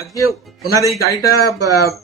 আজকে ওনার এই গাড়িটা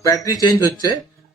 ব্যাটারি চেঞ্জ হচ্ছে,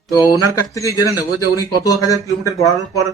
তো ওনার কাছ থেকেই জেনে নেবো যে উনি কত হাজার কিলোমিটার গড়ানোর পর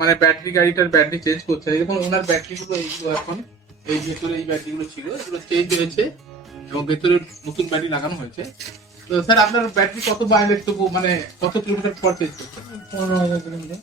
মানে গাড়িটার ব্যাটারি চেঞ্জ করছেন। দেখুন ওনার ব্যাটারিগুলো এইগুলো এখন এই ভেতরে এই ব্যাটারিগুলো ছিল, এগুলো চেঞ্জ হয়েছে এবং ভেতরে নতুন ব্যাটারি লাগানো হয়েছে। তো স্যার আপনার ব্যাটারি কত মাইলেজ তবু মানে কত কিলোমিটার পর চেঞ্জ করছেন?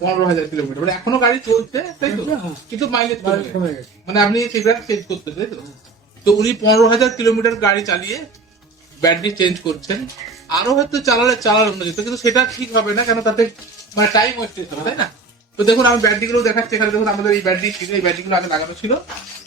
15,000 কিলোমিটার। মানে এখনো গাড়ি চলছে তাই তো, কিন্তু মাইলেজ কমে গেছে, মানে আপনি সেটা চেঞ্জ করতে তাই তো। তো উনি 15,000 কিলোমিটার গাড়ি চালিয়ে ব্যাটারি চেঞ্জ করছেন। আরো হয়তো চালানো যেত, কিন্তু সেটা ঠিক হবে না, কেন তাতে মানে টাইম ওয়েস্ট হবে তাই না। তো দেখুন আমি ব্যাটারিগুলো দেখাচ্ছি। এখানে দেখুন আমাদের এই ব্যাটারি ছিল, এই ব্যাটারিগুলো আগে লাগানো ছিল।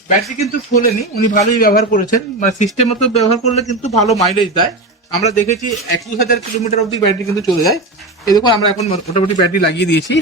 ব্যাটারি কিন্তু খোলেনি, উনি ভালোই ব্যবহার করেছেন, মানে সিস্টেম মতো ব্যবহার করলে কিন্তু ভালো মাইলেজ দেয়। আমরা দেখেছি 21,000 কিলোমিটার অব্দি ব্যাটারি কিন্তু চলে যায়। এই দেখুন আমরা এখন মোটামুটি ব্যাটারি লাগিয়ে দিয়েছি,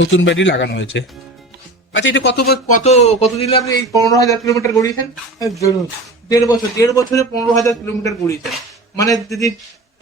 নতুন ব্যাটারি লাগানো হয়েছে। আচ্ছা এটা কত কত কতদিনে আপনি এই 15,000 কিলোমিটার গড়িয়েছেন? 1.5 বছরে 15,000 কিলোমিটার গড়িয়েছেন। মানে যদি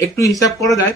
একটু হিসাব করা যায়,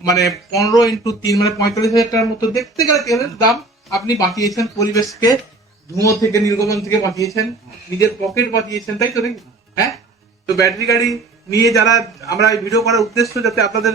মানে 15 × 3 মানে 45,000 টাকার মতো দেখতে গেলে তেলের দাম আপনি বাঁচিয়েছেন, পরিবেশকে ধুঁয়ো থেকে নির্গমন থেকে বাঁচিয়েছেন, নিজের পকেট বাঁচিয়েছেন, তাই তো নাকি? হ্যাঁ। তো ব্যাটারি গাড়ি নিয়ে যারা আমরা ভিডিও করার উদ্দেশ্য যাতে আপনাদের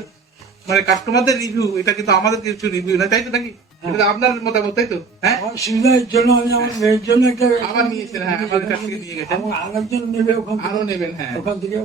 মানে কাস্টমারদের রিভিউ, এটা কিন্তু আমাদের কিছু রিভিউ না, তাই তো নাকি? এটা আপনার মতামত তাই তো? হ্যাঁ, সুবিধার জন্য আমি আমার মেয়ের জন্য একটা আবার নিয়েছেন। হ্যাঁ, আমাদের কাছ থেকে নিয়ে গেছেন, আরেকজন নেবে, ওখান আরো নেবেন। হ্যাঁ, ওখান থেকে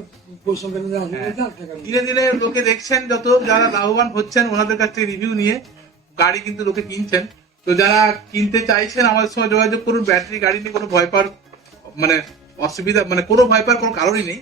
ধীরে ধীরে লোকে দেখছেন, যত যারা লাভবান হচ্ছেন ওনাদের কাছ থেকে রিভিউ নিয়ে গাড়ি কিন্তু লোকে কিনছেন। তো যারা কিনতে চাইছেন আমাদের সঙ্গে যোগাযোগ করুন। ব্যাটারি গাড়ি নিয়ে কোনো ভয় পাওয়ার মানে অসুবিধা মানে কোনো ভয় পাওয়ার কোনো কারণই নেই।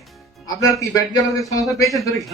আপনার কি ব্যাটারি আমাদের সমস্যা পেয়েছেন তো নাকি?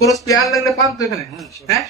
কোনো স্পেয়ার লাগলে পান তো এখানে? হ্যাঁ,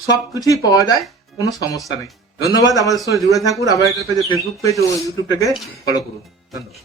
সবকিছুই পাওয়া যায়, কোনো সমস্যা নেই। ধন্যবাদ, আমাদের সঙ্গে জুড়ে থাকুন। আবার একটা ফেসবুক পেজ ও ইউটিউবটাকে ফলো করুন। ধন্যবাদ।